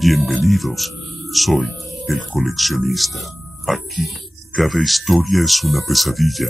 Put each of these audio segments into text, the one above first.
Bienvenidos, soy el coleccionista. Aquí, cada historia es una pesadilla,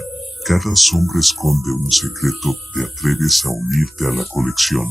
cada sombra esconde un secreto. ¿Te atreves a unirte a la colección?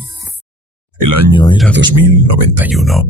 El año era 2091.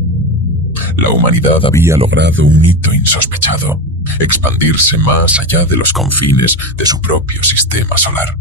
La humanidad había logrado un hito insospechado, expandirse más allá de los confines de su propio sistema solar.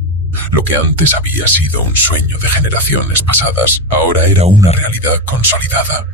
Lo que antes había sido un sueño de generaciones pasadas, ahora era una realidad consolidada.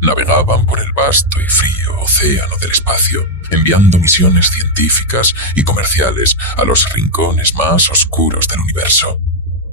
Navegaban por el vasto y frío océano del espacio, enviando misiones científicas y comerciales a los rincones más oscuros del universo.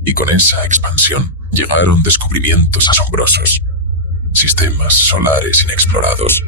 Y con esa expansión llegaron descubrimientos asombrosos, sistemas solares inexplorados,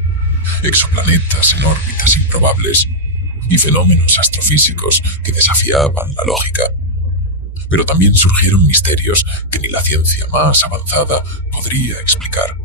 exoplanetas en órbitas improbables y fenómenos astrofísicos que desafiaban la lógica. Pero también surgieron misterios que ni la ciencia más avanzada podría explicar.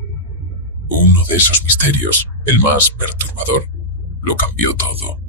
Uno de esos misterios, el más perturbador, lo cambió todo.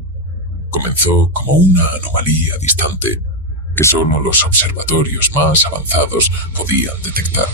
Comenzó como una anomalía distante que solo los observatorios más avanzados podían detectar.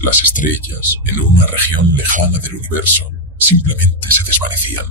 Las estrellas en una región lejana del universo simplemente se desvanecían.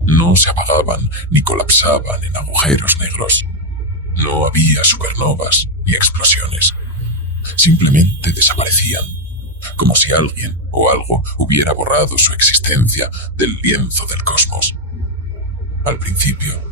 No se apagaban ni colapsaban en agujeros negros. No había supernovas ni explosiones. Simplemente desaparecían, como si alguien o algo hubiera borrado su existencia del lienzo del cosmos. Al principio,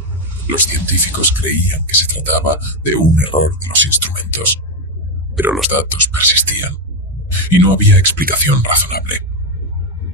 los científicos creían que se trataba de un error de los instrumentos, pero los datos persistían y no había explicación razonable.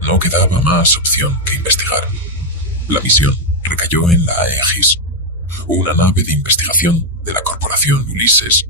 No quedaba más opción que investigar. La misión recayó en la Aegis, una nave de investigación de la corporación Ulises,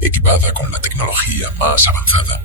equipada con la tecnología más avanzada,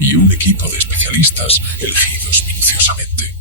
y un equipo de especialistas elegidos minuciosamente.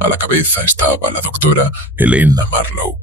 A la cabeza estaba la doctora Elena Marlowe,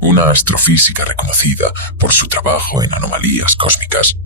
una astrofísica reconocida por su trabajo en anomalías cósmicas.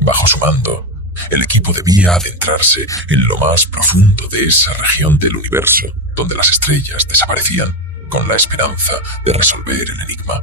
Bajo su mando, el equipo debía adentrarse en lo más profundo de esa región del universo, donde las estrellas desaparecían, con la esperanza de resolver el enigma.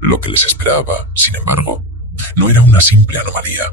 Lo que les esperaba, sin embargo, no era una simple anomalía.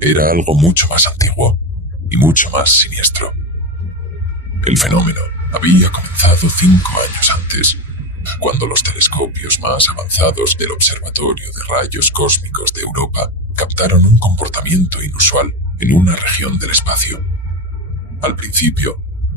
Era algo mucho más antiguo y mucho más siniestro. El fenómeno había comenzado 5 años antes, cuando los telescopios más avanzados del Observatorio de Rayos Cósmicos de Europa captaron un comportamiento inusual en una región del espacio. Al principio,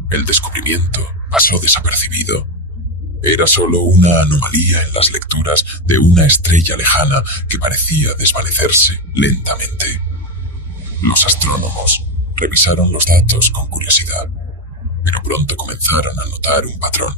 el descubrimiento pasó desapercibido. Era solo una anomalía en las lecturas de una estrella lejana que parecía desvanecerse lentamente. Los astrónomos revisaron los datos con curiosidad, pero pronto comenzaron a notar un patrón.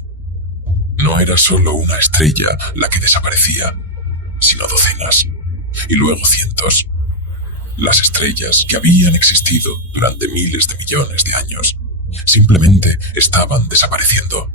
No era solo una estrella la que desaparecía, sino docenas, y luego cientos. Las estrellas que habían existido durante miles de millones de años simplemente estaban desapareciendo.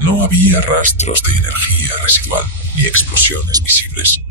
No había rastros de energía residual ni explosiones visibles.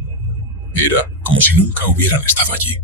Era como si nunca hubieran estado allí.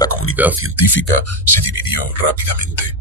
La comunidad científica se dividió rápidamente.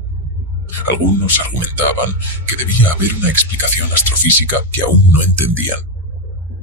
Algunos argumentaban que debía haber una explicación astrofísica que aún no entendían,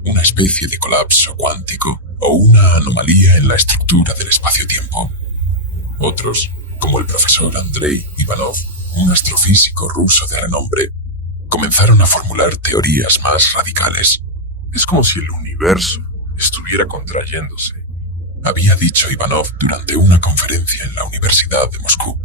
una especie de colapso cuántico o una anomalía en la estructura del espacio-tiempo. Otros, como el profesor Andrei Ivanov, un astrofísico ruso de renombre, comenzaron a formular teorías más radicales. Es como si el universo estuviera contrayéndose, había dicho Ivanov durante una conferencia en la Universidad de Moscú.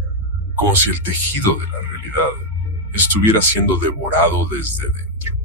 Como si el tejido de la realidad estuviera siendo devorado desde dentro.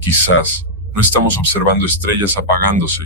Quizás no estamos observando estrellas apagándose,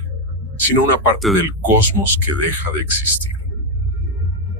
sino una parte del cosmos que deja de existir.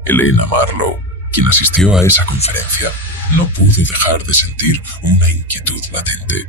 Elena Marlowe, quien asistió a esa conferencia, no pudo dejar de sentir una inquietud latente.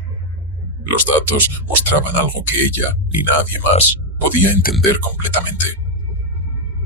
Los datos mostraban algo que ella, ni nadie más, podía entender completamente.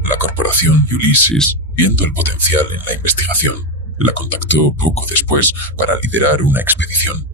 La corporación Ulysses, viendo el potencial en la investigación, la contactó poco después para liderar una expedición,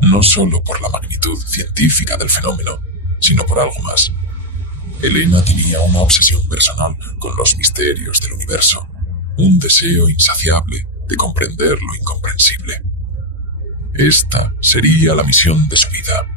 no solo por la magnitud científica del fenómeno, sino por algo más. Elena tenía una obsesión personal con los misterios del universo, un deseo insaciable de comprender lo incomprensible. Esta sería la misión de su vida.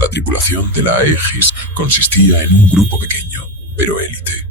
La tripulación de la Aegis consistía en un grupo pequeño, pero élite.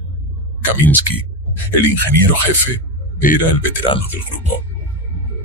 Kaminsky, el ingeniero jefe, era el veterano del grupo.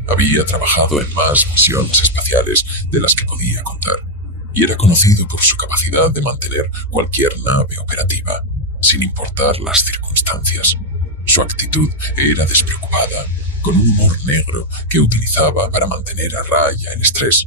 Había trabajado en más misiones espaciales de las que podía contar, y era conocido por su capacidad de mantener cualquier nave operativa, sin importar las circunstancias. Su actitud era despreocupada, con un humor negro que utilizaba para mantener a raya el estrés.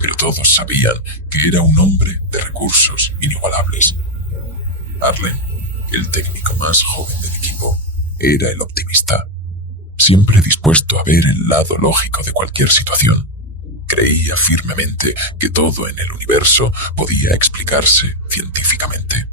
Pero todos sabían que era un hombre de recursos inigualables. Arlen, el técnico más joven del equipo, era el optimista, siempre dispuesto a ver el lado lógico de cualquier situación. Creía firmemente que todo en el universo podía explicarse científicamente.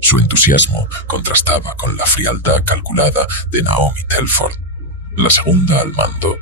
Su entusiasmo contrastaba con la frialdad calculada de Naomi Telford, la segunda al mando,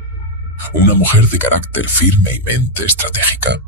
una mujer de carácter firme y mente estratégica.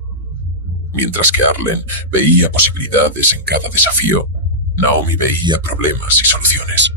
Mientras que Arlen veía posibilidades en cada desafío, Naomi veía problemas y soluciones.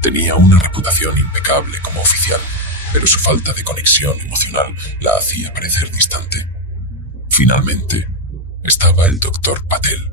Tenía una reputación impecable como oficial, pero su falta de conexión emocional la hacía parecer distante. Finalmente, estaba el Dr. Patel,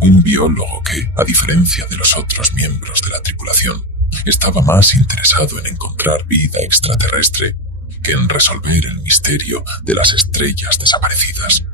un biólogo que, a diferencia de los otros miembros de la tripulación, estaba más interesado en encontrar vida extraterrestre que en resolver el misterio de las estrellas desaparecidas.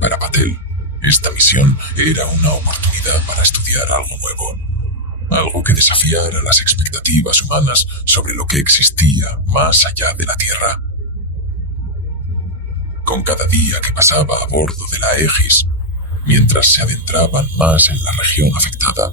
Para Patel, esta misión era una oportunidad para estudiar algo nuevo, algo que desafiara las expectativas humanas sobre lo que existía más allá de la Tierra. Con cada día que pasaba a bordo de la Aegis, mientras se adentraban más en la región afectada,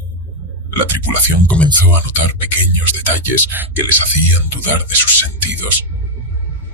la tripulación comenzó a notar pequeños detalles que les hacían dudar de sus sentidos.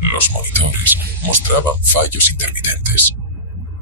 Los monitores mostraban fallos intermitentes,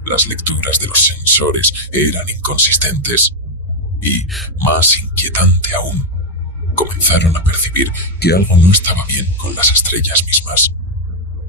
las lecturas de los sensores eran inconsistentes y, más inquietante aún, comenzaron a percibir que algo no estaba bien con las estrellas mismas.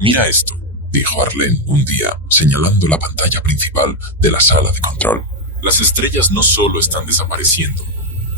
«Mira esto», dijo Arlen un día, señalando la pantalla principal de la sala de control. «Las estrellas no solo están desapareciendo,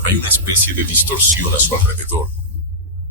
hay una especie de distorsión a su alrededor.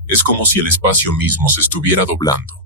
Es como si el espacio mismo se estuviera doblando,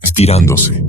estirándose».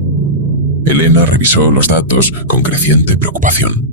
Elena revisó los datos con creciente preocupación.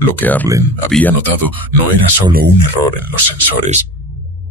Lo que Arlen había notado no era solo un error en los sensores.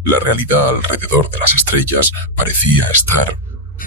La realidad alrededor de las estrellas parecía estar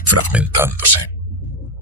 fragmentándose.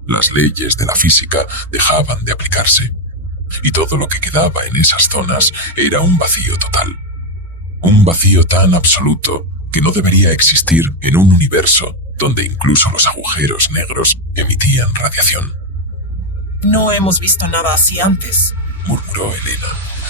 Las leyes de la física dejaban de aplicarse, y todo lo que quedaba en esas zonas era un vacío total. Un vacío tan absoluto que no debería existir en un universo donde incluso los agujeros negros emitían radiación. No hemos visto nada así antes, murmuró Elena,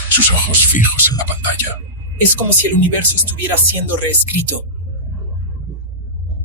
sus ojos fijos en la pantalla. Es como si el universo estuviera siendo reescrito.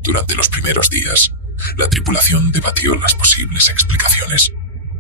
Durante los primeros días, la tripulación debatió las posibles explicaciones.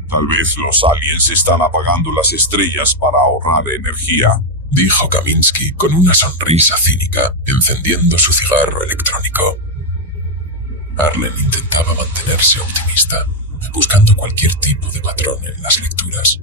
Tal vez los aliens están apagando las estrellas para ahorrar energía, dijo Kaminsky con una sonrisa cínica, encendiendo su cigarro electrónico. Arlen intentaba mantenerse optimista, buscando cualquier tipo de patrón en las lecturas,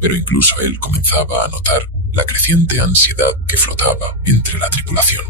pero incluso él comenzaba a notar la creciente ansiedad que flotaba entre la tripulación.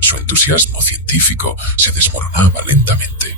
Su entusiasmo científico se desmoronaba lentamente,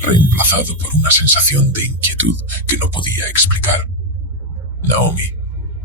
reemplazado por una sensación de inquietud que no podía explicar. Naomi,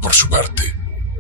por su parte,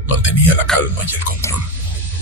mantenía la calma y el control,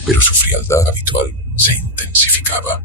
pero su frialdad habitual se intensificaba.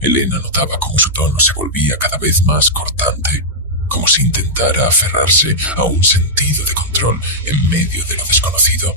Elena notaba cómo su tono se volvía cada vez más cortante, como si intentara aferrarse a un sentido de control en medio de lo desconocido.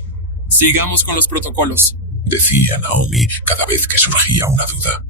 Sigamos con los protocolos, decía Naomi cada vez que surgía una duda.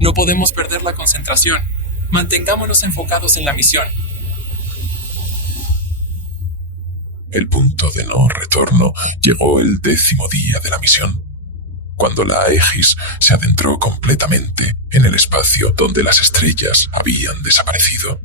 No podemos perder la concentración. Mantengámonos enfocados en la misión. El punto de no retorno llegó el 10º día de la misión, cuando la Aegis se adentró completamente en el espacio donde las estrellas habían desaparecido.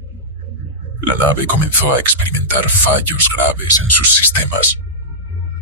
La nave comenzó a experimentar fallos graves en sus sistemas.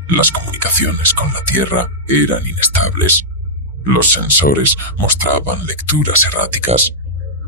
Las comunicaciones con la Tierra eran inestables, los sensores mostraban lecturas erráticas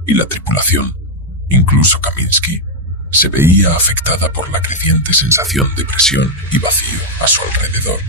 y la tripulación, incluso Kaminsky, se veía afectada por la creciente sensación de presión y vacío a su alrededor.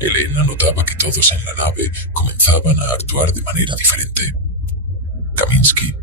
Elena notaba que todos en la nave comenzaban a actuar de manera diferente. Kaminsky,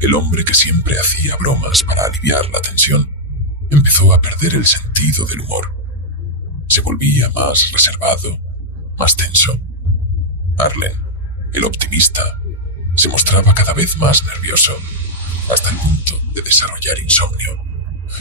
el hombre que siempre hacía bromas para aliviar la tensión, empezó a perder el sentido del humor. Se volvía más reservado, más tenso. Arlen, El optimista se mostraba cada vez más nervioso, hasta el punto de desarrollar insomnio,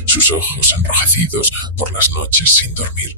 sus ojos enrojecidos por las noches sin dormir.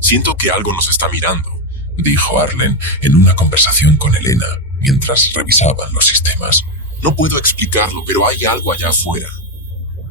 Siento que algo nos está mirando, dijo Arlen en una conversación con Elena mientras revisaban los sistemas. No puedo explicarlo, pero hay algo allá afuera.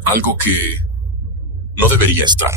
Algo que no debería estar.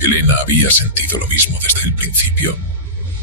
Elena había sentido lo mismo desde el principio,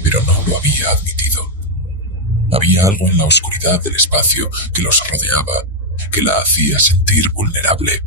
pero no lo había admitido. Había algo en la oscuridad del espacio que los rodeaba, que la hacía sentir vulnerable,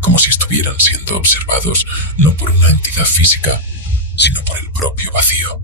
como si estuvieran siendo observados no por una entidad física, sino por el propio vacío.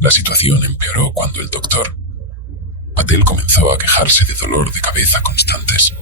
La situación empeoró cuando el doctor Patel comenzó a quejarse de dolor de cabeza constantes.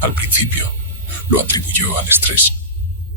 Al principio, lo atribuyó al estrés,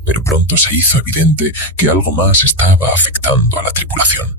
pero pronto se hizo evidente que algo más estaba afectando a la tripulación.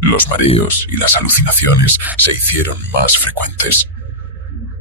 Los mareos y las alucinaciones se hicieron más frecuentes.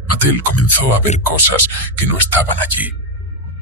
Patel comenzó a ver cosas que no estaban allí,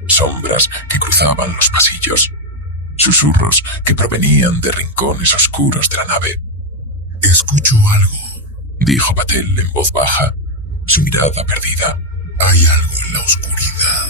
sombras que cruzaban los pasillos, susurros que provenían de rincones oscuros de la nave. Escucho algo, dijo Patel en voz baja, su mirada perdida. Hay algo en la oscuridad.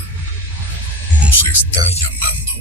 Nos está llamando.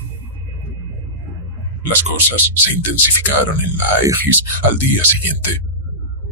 Las cosas se intensificaron en la Aegis al día siguiente,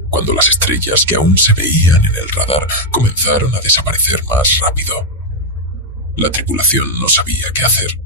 cuando las estrellas que aún se veían en el radar comenzaron a desaparecer más rápido. La tripulación no sabía qué hacer.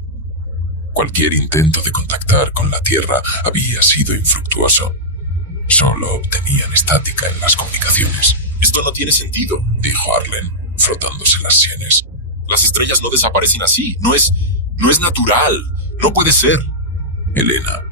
Cualquier intento de contactar con la Tierra había sido infructuoso. Solo obtenían estática en las comunicaciones. Esto no tiene sentido, dijo Arlen, frotándose las sienes. Las estrellas no desaparecen así. No es natural. No puede ser. Elena,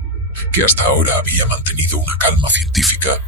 que hasta ahora había mantenido una calma científica,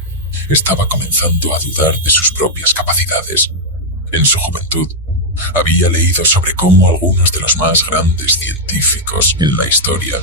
estaba comenzando a dudar de sus propias capacidades. En su juventud, había leído sobre cómo algunos de los más grandes científicos en la historia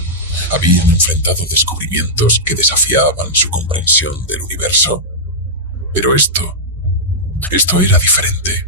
habían enfrentado descubrimientos que desafiaban su comprensión del universo. Pero esto era diferente.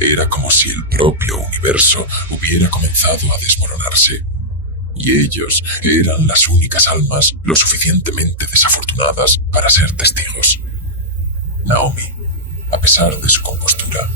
Era como si el propio universo hubiera comenzado a desmoronarse, y ellos eran las únicas almas lo suficientemente desafortunadas para ser testigos. Naomi, a pesar de su compostura,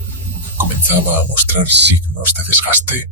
comenzaba a mostrar signos de desgaste.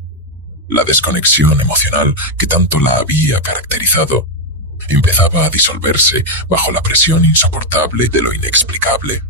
La desconexión emocional que tanto la había caracterizado empezaba a disolverse bajo la presión insoportable de lo inexplicable.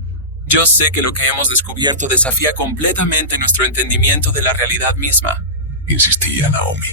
Yo sé que lo que hemos descubierto desafía completamente nuestro entendimiento de la realidad misma, insistía Naomi,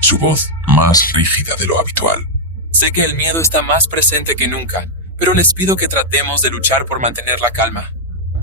su voz más rígida de lo habitual. Sé que el miedo está más presente que nunca, pero les pido que tratemos de luchar por mantener la calma.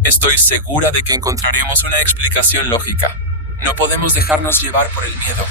Estoy segura de que encontraremos una explicación lógica. No podemos dejarnos llevar por el miedo.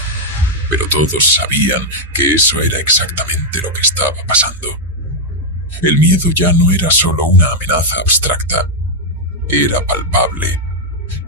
Pero todos sabían que eso era exactamente lo que estaba pasando. El miedo ya no era solo una amenaza abstracta. Era palpable,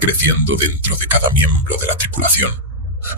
creciendo dentro de cada miembro de la tripulación,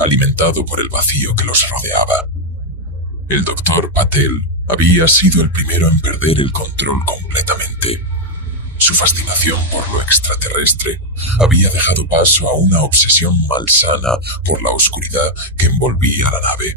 alimentado por el vacío que los rodeaba. El doctor Patel había sido el primero en perder el control completamente. Su fascinación por lo extraterrestre había dejado paso a una obsesión malsana por la oscuridad que envolvía la nave.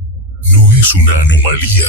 No es una anomalía,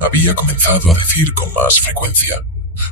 había comenzado a decir con más frecuencia,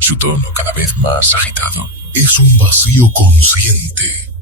su tono cada vez más agitado. Es un vacío consciente,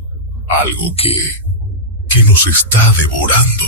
algo que nos está devorando.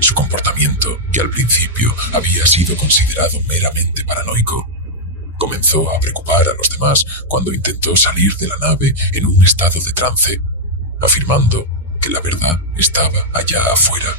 Su comportamiento, que al principio había sido considerado meramente paranoico, comenzó a preocupar a los demás cuando intentó salir de la nave en un estado de trance, afirmando que la verdad estaba allá afuera.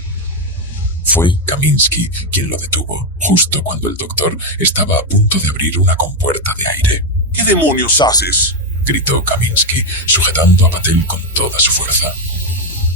Fue Kaminsky quien lo detuvo, justo cuando el doctor estaba a punto de abrir una compuerta de aire. ¿Qué demonios haces?, gritó Kaminsky, sujetando a Patel con toda su fuerza.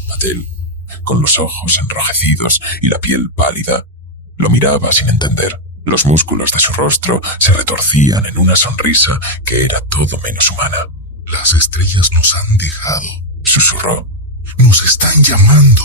Patel, con los ojos enrojecidos y la piel pálida, lo miraba sin entender. Los músculos de su rostro se retorcían en una sonrisa que era todo menos humana. Las estrellas nos han dejado, susurró. Nos están llamando.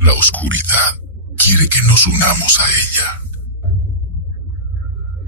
La oscuridad quiere que nos unamos a ella.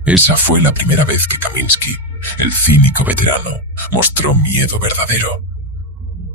Esa fue la primera vez que Kaminsky, el cínico veterano, mostró miedo verdadero.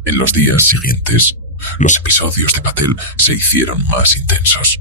En los días siguientes, los episodios de Patel se hicieron más intensos.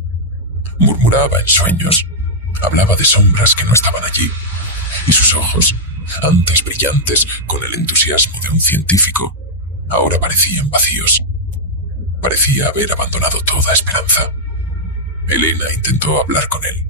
Murmuraba en sueños, hablaba de sombras que no estaban allí, y sus ojos antes brillantes con el entusiasmo de un científico, ahora parecían vacíos. Parecía haber abandonado toda esperanza. Elena intentó hablar con él,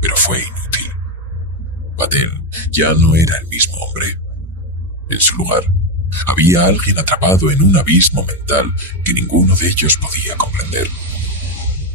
pero fue inútil. Patel ya no era el mismo hombre. En su lugar, había alguien atrapado en un abismo mental que ninguno de ellos podía comprender.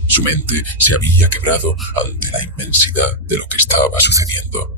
Su mente se había quebrado ante la inmensidad de lo que estaba sucediendo.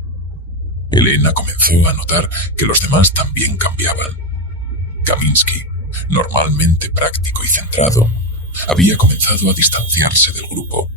Elena comenzó a notar que los demás también cambiaban. Kaminsky, normalmente práctico y centrado, había comenzado a distanciarse del grupo,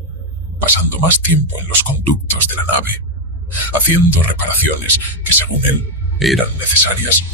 pasando más tiempo en los conductos de la nave, haciendo reparaciones que, según él, eran necesarias.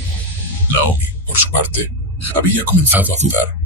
Naomi, por su parte, había comenzado a dudar,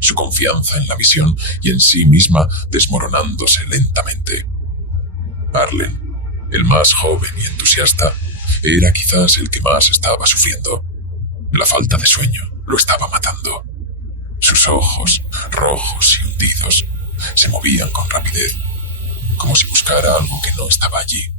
su confianza en la misión y en sí misma desmoronándose lentamente. Arlen, el más joven y entusiasta, era quizás el que más estaba sufriendo. La falta de sueño lo estaba matando. Sus ojos, rojos y hundidos, se movían con rapidez, como si buscara algo que no estaba allí.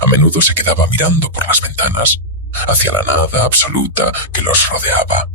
A menudo se quedaba mirando por las ventanas, hacia la nada absoluta que los rodeaba,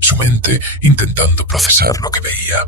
su mente intentando procesar lo que veía.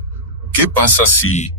¿Qué pasa si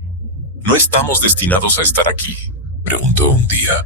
no estamos destinados a estar aquí? Preguntó un día.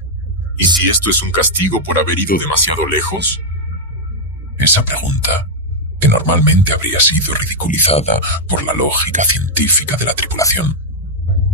¿Y si esto es un castigo por haber ido demasiado lejos? Esa pregunta, que normalmente habría sido ridiculizada por la lógica científica de la tripulación,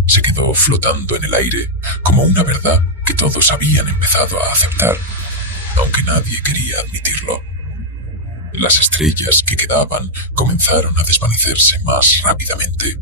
se quedó flotando en el aire como una verdad que todos habían empezado a aceptar, aunque nadie quería admitirlo. Las estrellas que quedaban comenzaron a desvanecerse más rápidamente.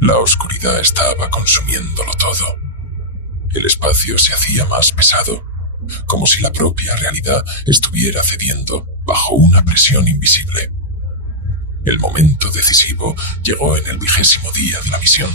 La oscuridad estaba consumiéndolo todo. El espacio se hacía más pesado, como si la propia realidad estuviera cediendo bajo una presión invisible. El momento decisivo llegó en el 20º día de la misión,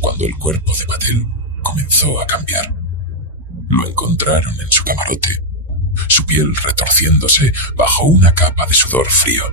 cuando el cuerpo de Patel comenzó a cambiar. Lo encontraron en su camarote, su piel retorciéndose bajo una capa de sudor frío.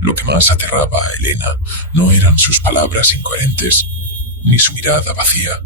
Lo que más aterraba a Elena no eran sus palabras incoherentes, ni su mirada vacía,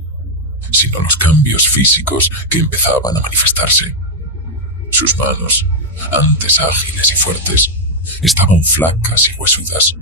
sino los cambios físicos que empezaban a manifestarse. Sus manos, antes ágiles y fuertes, estaban flacas y huesudas,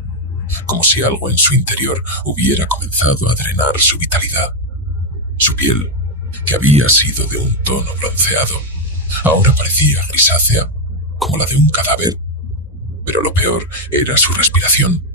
como si algo en su interior hubiera comenzado a drenar su vitalidad. Su piel, que había sido de un tono bronceado, ahora parecía grisácea, como la de un cadáver. Pero lo peor era su respiración,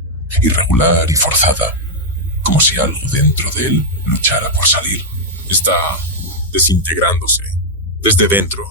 irregular y forzada, como si algo dentro de él luchara por salir. Está desintegrándose desde dentro,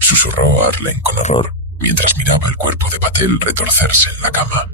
susurró Arlen con horror, mientras miraba el cuerpo de Patel retorcerse en la cama.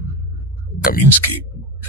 Kaminsky,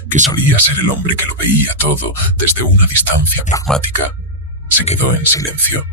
que solía ser el hombre que lo veía todo desde una distancia pragmática, se quedó en silencio,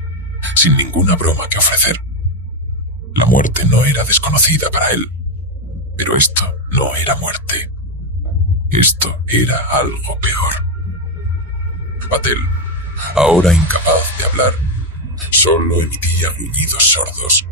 sin ninguna broma que ofrecer. La muerte no era desconocida para él, pero esto no era muerte. Esto era algo peor. Patel, ahora incapaz de hablar, solo emitía gruñidos sordos,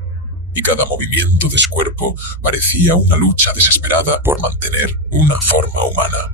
y cada movimiento de su cuerpo parecía una lucha desesperada por mantener una forma humana.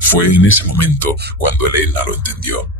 Fue en ese momento cuando Elena lo entendió.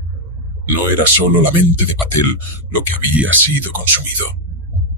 No era solo la mente de Patel lo que había sido consumido.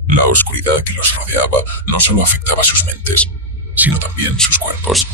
La oscuridad que los rodeaba no solo afectaba sus mentes, sino también sus cuerpos,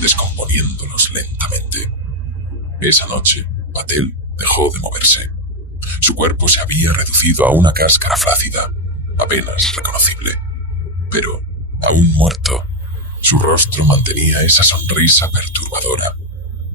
descomponiéndolos lentamente. Esa noche, Patel dejó de moverse. Su cuerpo se había reducido a una cáscara flácida, apenas reconocible. Pero, aún muerto, su rostro mantenía esa sonrisa perturbadora,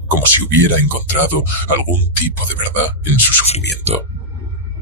como si hubiera encontrado algún tipo de verdad en su sufrimiento.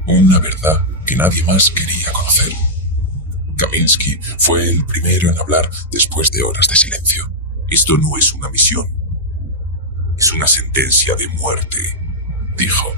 Una verdad que nadie más quería conocer. Kaminsky fue el primero en hablar después de horas de silencio. Esto no es una misión. Es una sentencia de muerte, dijo,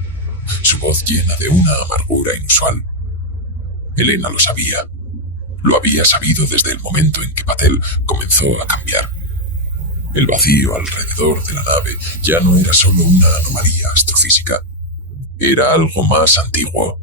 su voz llena de una amargura inusual. Elena lo sabía. Lo había sabido desde el momento en que Patel comenzó a cambiar. El vacío alrededor de la nave ya no era solo una anomalía astrofísica. Era algo más antiguo,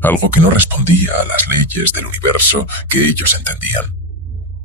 algo que no respondía a las leyes del universo que ellos entendían,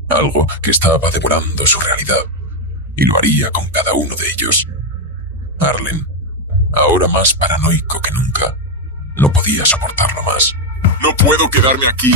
algo que estaba devorando su realidad, y lo haría con cada uno de ellos. Arlen, ahora más paranoico que nunca, no podía soportarlo más. ¡No puedo quedarme aquí!,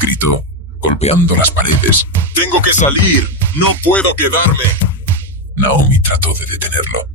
gritó, golpeando las paredes. ¡Tengo que salir! ¡No puedo quedarme! Naomi trató de detenerlo,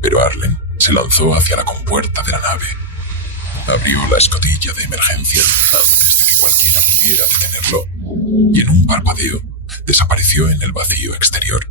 pero Arlen se lanzó hacia la compuerta de la nave. Abrió la escotilla de emergencia antes de que cualquiera pudiera detenerlo, y en un parpadeo desapareció en el vacío exterior.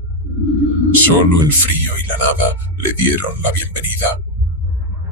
Solo el frío y la nada le dieron la bienvenida.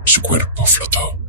Su cuerpo flotó,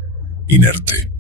inerte,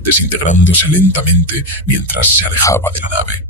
desintegrándose lentamente mientras se alejaba de la nave.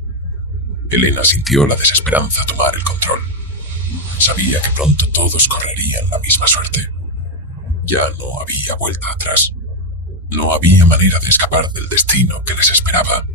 Elena sintió la desesperanza tomar el control. Sabía que pronto todos correrían la misma suerte. Ya no había vuelta atrás. No había manera de escapar del destino que les esperaba.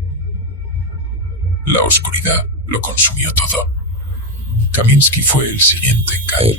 La oscuridad lo consumió todo. Kaminsky fue el siguiente en caer.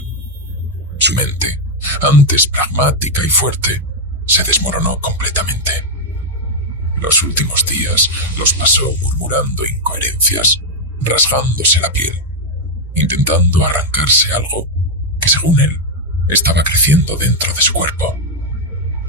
Su mente, antes pragmática y fuerte, se desmoronó completamente. Los últimos días los pasó murmurando incoherencias, rasgándose la piel, intentando arrancarse algo que, según él, estaba creciendo dentro de su cuerpo.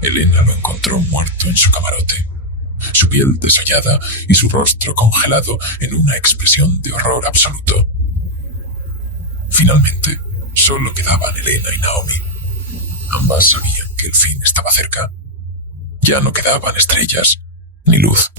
Elena lo encontró muerto en su camarote, su piel desollada y su rostro congelado en una expresión de horror absoluto. Finalmente, solo quedaban Elena y Naomi. Ambas sabían que el fin estaba cerca. Ya no quedaban estrellas ni luz,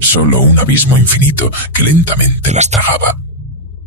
solo un abismo infinito que lentamente las tragaba.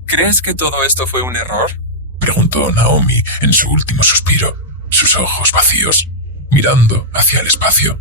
¿Crees que todo esto fue un error? Preguntó Naomi en su último suspiro, sus ojos vacíos, mirando hacia el espacio.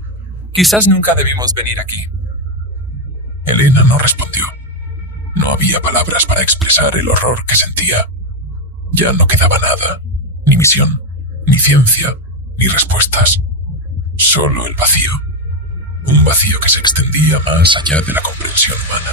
Quizás nunca debimos venir aquí. Elena no respondió. No había palabras para expresar el horror que sentía. Ya no quedaba nada, ni misión, ni ciencia, ni respuestas. Solo el vacío. Un vacío que se extendía más allá de la comprensión humana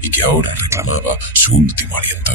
y que ahora reclamaba su último aliento.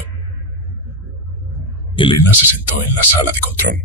Elena se sentó en la sala de control,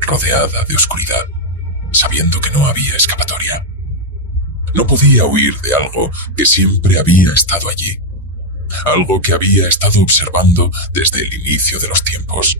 rodeada de oscuridad, sabiendo que no había escapatoria. No podía huir de algo que siempre había estado allí, algo que había estado observando desde el inicio de los tiempos.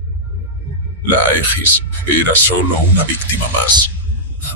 La Aegis era solo una víctima más,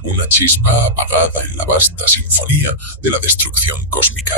una chispa apagada en la vasta sinfonía de la destrucción cósmica.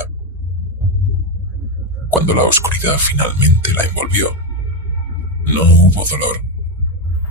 Cuando la oscuridad finalmente la envolvió, no hubo dolor,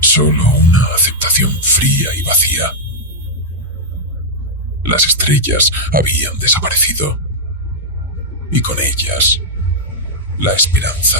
solo una aceptación fría y vacía. Las estrellas habían desaparecido, y con ellas, la esperanza.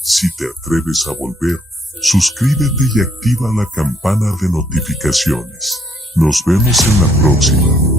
Si te atreves a volver, suscríbete y activa la campana de notificaciones. Nos vemos en la próxima.